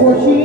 রূপসী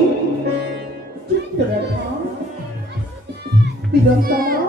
চিত্ররেখা তিলোত্তমা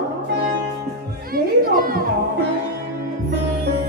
এই রম্ভা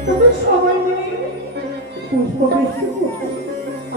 তোদের সবাই মিলে পুষ্পবৃষ্টি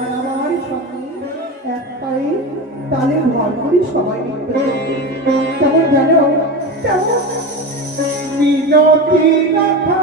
আর আমার সঙ্গে এক পায়ে তালে ভর করি সবাই মিলে কেমন জানো কেমন মিনতি রাখা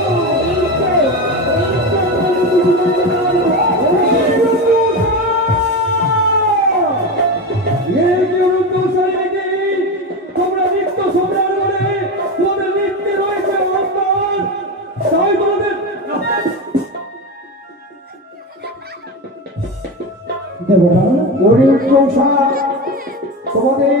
তোমাদের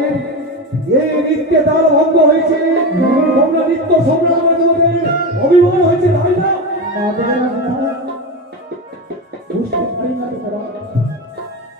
এই নৃত্যে তাল ভঙ্গ হয়েছে, তোমরা নৃত্য সম্রাট তোমাদের অভিমান হয়েছে, তাই না? বুঝতে পারি না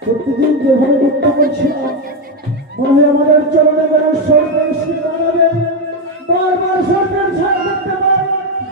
প্রতিদিন যেভাবে নৃত্য করছিলাম মনে হয় আমাদের চরণে বেড়ে সরকার বারবার সরকার ছাড়া করতে পারে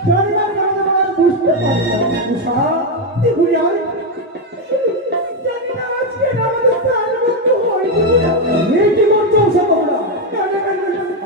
জানি না কেন বুঝতে পারি না।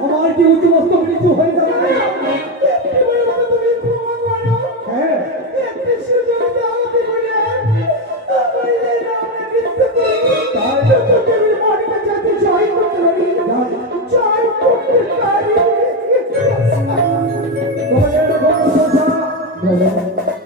আমার কি উচ্চমস্ত মৃত্যু হয়ে যাবে?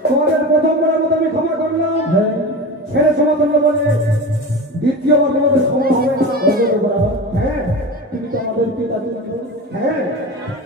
তোমাদের প্রথমবারের মতো আমি ক্ষমা করলাম, ছেড়ে ক্ষমা করলো বলে দ্বিতীয়বার তোমাদের ক্ষমা হবে না। হ্যাঁ, তুমি তো আমাদের পিতা ছিল। হ্যাঁ,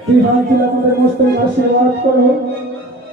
তুই ভাবছিল আমাদের মস্তকে আশীর্বাদ করো,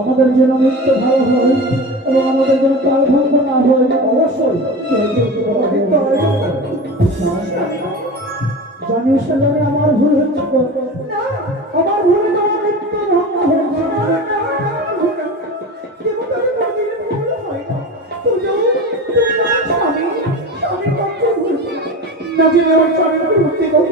আমাদের যেন মৃত্যু ভালো হয় এবং আমাদের যেন কাল ভঙ্গ না হয়। অবশ্যই জানিস জানি আমার ভুল হচ্ছে, আমার ভুল তোমার মৃত্যু ভঙ্গ হয়েছে।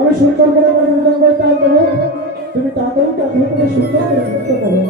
আমি সুন্দর করে তুমি তাড়াতাড়ি তাকে সুন্দর করে নৃত্য করো।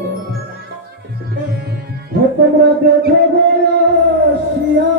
তোমরা দেখে বসিয়া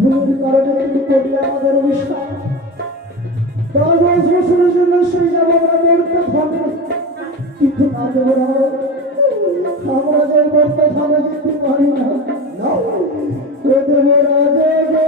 ভুলের কারণে কিন্তু করলে আমাদের অনুষ্ঠান 10 বছরের জন্য সেই যাবো আমরা বেরোতে থাকবো, কিন্তু না দেবো না আমরা যে করতে থাকবো যেতে পারি না দেবো না দেবো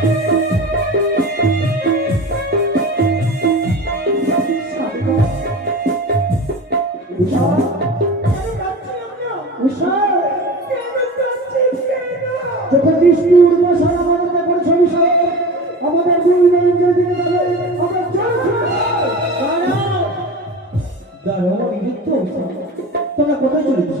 তোমরা কোথায় চলেছ?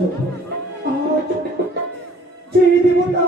সেই দেবতা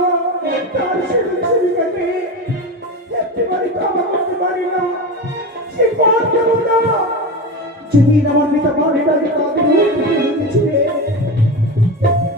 তার সেদিকে একেবারে ক্ষমা করতে পারি না। সেই পাপ দেবতা যিনি আমার পিতা পানিটাকে তাদের হয়েছিলে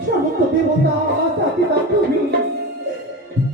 সমস্ত দেবতা পিতা তুমি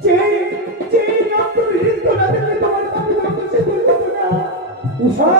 যে যে নাম হৃদয় না দিলে তোমার তাকে সে বলতো না উষা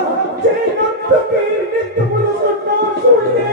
যে নামটাকে নৃত্য প্রদর্শন না শুনলে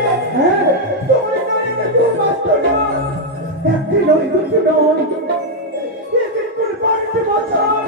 তোমার নারীকে খুব বাস্ত না একদিন ওই দুটো নয় একদিন করে বাড়িতে বছর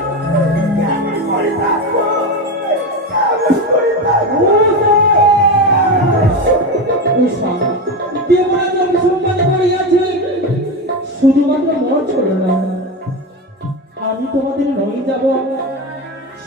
কেমন করে থাকবো কেমন করে থাকবো উষা দেবরাজ অভিসম্পাদ করিয়াছে শুধুমাত্র মর ছিল না আমি তোমাদের নই যাব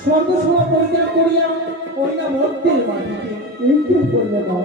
স্বর্গসভা পরিত্যাগ করিয়া ওই না মর্তের মাটিতে এই কি করলে না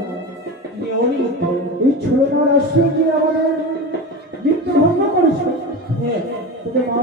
অনিরুদ্ধ এই ছোড়া রাষ্ট্র কি আমাদের মৃত্যু ভঙ্গ করেছে? হ্যাঁ তোকে মা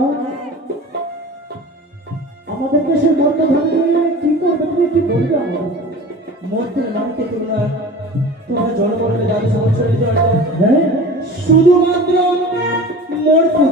আমাদেরকে সে মর্ত ধরে কি করবে তুমি কি বলবে আমার মর্তের মাটিতে তোমরা জনগণের জাতি সংসারে জড়িত হ্যাঁ শুধুমাত্র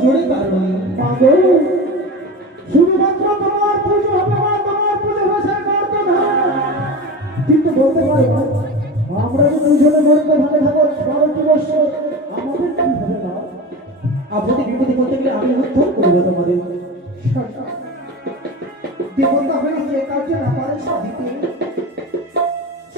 জোরে কারণে মাগো শুধুমাত্র তোমার পুজো হবে মা, তোমার পুজো ভাষায় করত না, কিন্তু বলতে পারো আমরা যে দুজনে মরতে ভালো থাকো 12টি বছর আমাদের কি হবে না? আপনাদের বিপদে করতে গেলে আমি উদ্ধার করবো তোমাদের। দেবতা হয়ে যে কার্য না পারে সাধিতে,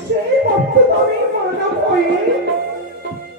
সেই ভক্ত তুমি মরনা হয়ে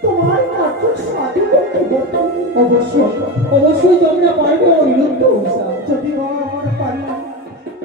তোমার কার্য সাধিত করতে অবশ্যই অবশ্যই তোমরা পারবে অনিরুদ্ধ উষা। যদি আমরা পারি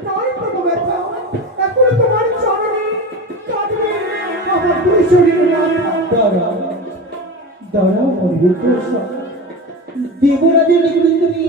নয় তো ব্যথা এখন তোমার চরণে কাঁদবে আমার দুই শরীরে দাঁড়া দাঁড়াও অনিরুদ্ধ উষা, দেবরাজের নিকটে তুমি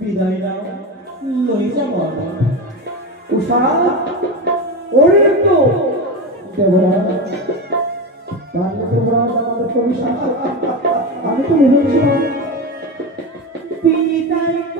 বিদায় নাও, লয়ে যাবো আমি। উষা ওরে তো দেবরাজ তাহলে দেবরাজ আমাদের কবি আমি তো ভেবেছিলাম বিদায় দেব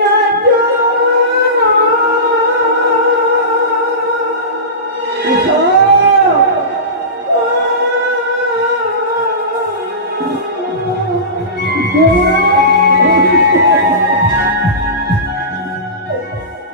রাজা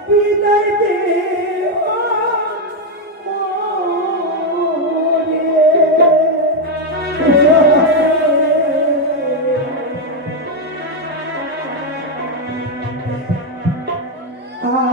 বিদায় দেওয়া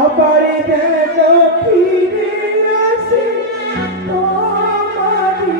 আবার যেন ফিরে আসে তোমারি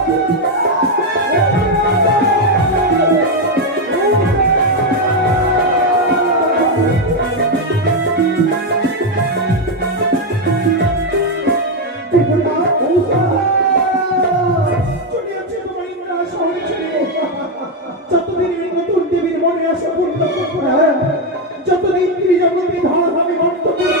যতদিন তিনি জগতে ধারাভাবে ভক্ত করে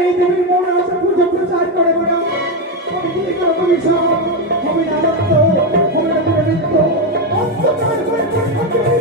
এই দেবীর মনে আসা পুজো প্রচার করে বেড়াও হবে না আনন্দ হবে না প্রবৃত্ত অন্ধকার হয়ে থাকবে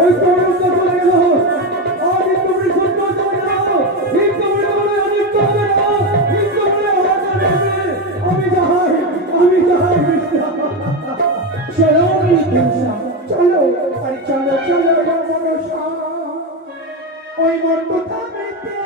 ওই তো আনন্দ চলে গেল আজ তুমি সত্য চলে যাও হিন্দু বলে অনিত্য হবে না হিন্দু বলে আমি যাই চলো চলো আরে চলো চলো মনসা ওই মন্দ থামেতে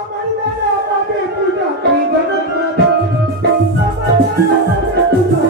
আমার দ্বারা পাবে পূজা এই গণত আমার দ্বারা পাবে পূজা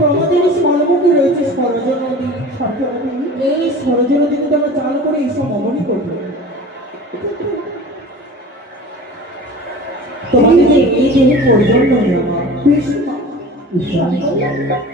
তোমাদের স্মরণমুখী রয়েছে সরজ নদী, এই সরজ নদীতে তোমরা চাল করে এইসব অমনি করবে। তোমাদের এই দেহে প্রয়োজন নয় আমার।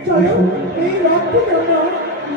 চলো এই রাতটি আমরা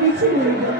নিচে নিয়ে যাব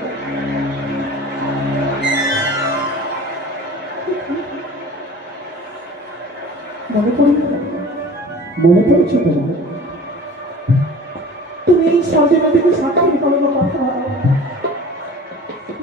মনে পড়ছে তোমার তুমি এই সরজনদীকে সাক্ষী করো না কথা,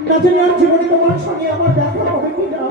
না জানি আর জীবনে তোমার সঙ্গে আমার দেখা হবে কিনা।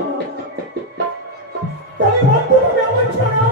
তাহলে বন্ধু তুমি আমার ছাড়া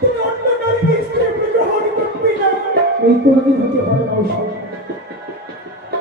তুমি অন্য নারীকে স্ত্রী গ্রহণ করবে না। এই কোনোদিন হতে পারে না ঐশী।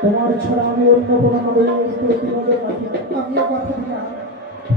তোমার ছাড়া আমি অন্য কোনো নজর রাখি না। আমিও কথা দিলাম,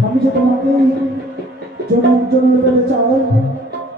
আমি যে তোমাকে জনম জনম পেতে চাই,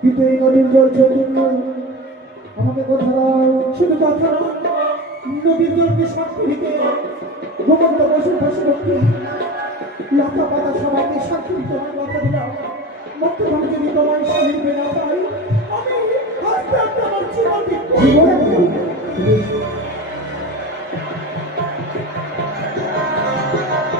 কিন্তু এই নদীর জল চৈতন্য আমাকে কথা দাও। শুধু কথা না, নবীর জলকে সাক্ষী রেখে ঘুমন্ত পশু পশুপক্ষী লতা পাতা সবাইকে সাক্ষী দিতে আমার কথা দিলাম। মুক্তভাবে যদি তোমার স্বামীর বেলা পাই, আমি আস্তে আস্তে আমার জীবন জীবনে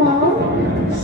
মা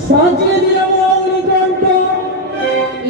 সাজিয়ে দিলাম অগ্নিকাণ্ড,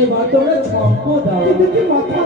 এবার তোমরা ঝম্প দাও। কিন্তু কি মাথা,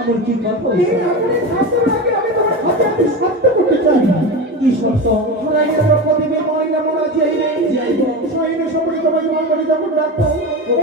এমন কি কথা এই আগুনে ঝাঁপের আগে আমি তোমার হাতে হাতে সত্য করতে চাই। কি সত্য? ধরাইয়া দ্রৌপদীকে মহিলা মরা যাইবে, সৈন্য সম্পর্কে তোমায় তোমার করে যখন রাখবো,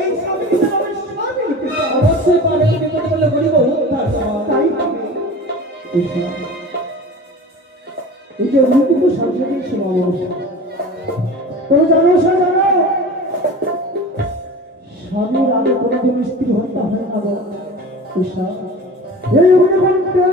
এই স্বামী কিন্তু আমার স্বামী হতে চাও। অবশ্যই পারে, এই বিপদে বলে বলিব উদ্ধার হওয়া। তাই হবে। কৃষ্ণ, এই যে অনুকূল সাংসারিক সমাবেশ, তুমি জানো সে জানো স্বামীর আগে কোনোদিন স্ত্রী হত্যা হয় না গো কৃষ্ণ। এই অগ্নিকাণ্ডে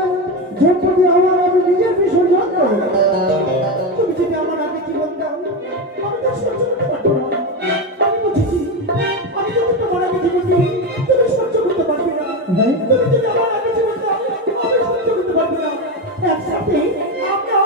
যে প্রতি আমার আমি নিজের বিসর্জন দেব। তুমি যদি আমার আগে জীবন দাও, আমি তো সহ্য করতে পারবো না। আমি বুঝেছি, আমি যদি তোমার আগে জীবন দিই, তুমি সহ্য করতে পারবে না। হ্যাঁ? তুমি যদি আমার আগে জীবন দাও, আমি সহ্য করতে পারবো না। একসাথে আমরা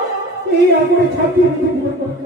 এই আগুনে ঝাঁপিয়ে নিজে জীবন করবো।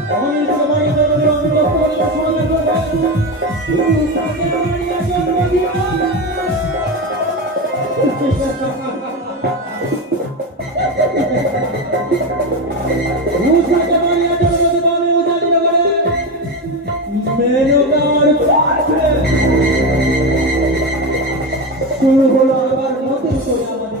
শুরু হলো আবার নতুন করে আমাদের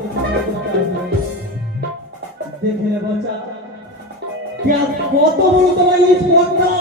দেখে নেবো কত বড় তোমার এই স্পর্ধা।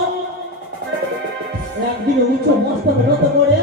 একদিনে উচ্চ মস্তক নত করে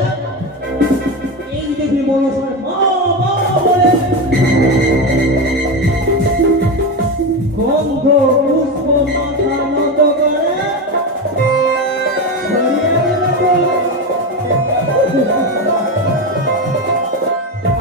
এই দেখি মনসার মা মা বলে গন্ধ পুষ্প মাথা নত করে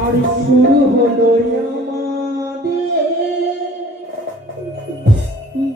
আর শুরু হলো আমাদের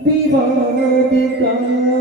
বিবাদ কাহিনী।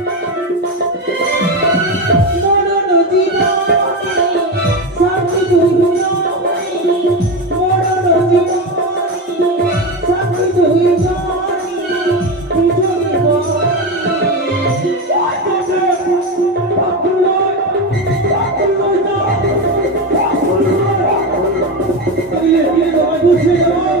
দিলে তিনি তোমায় বুঝিয়ে দেবেন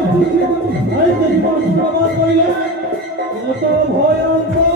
আরে তো জীবন প্রমাণ করিলে কত ভয়ঙ্কর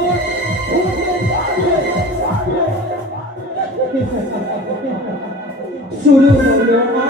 শুরু হলো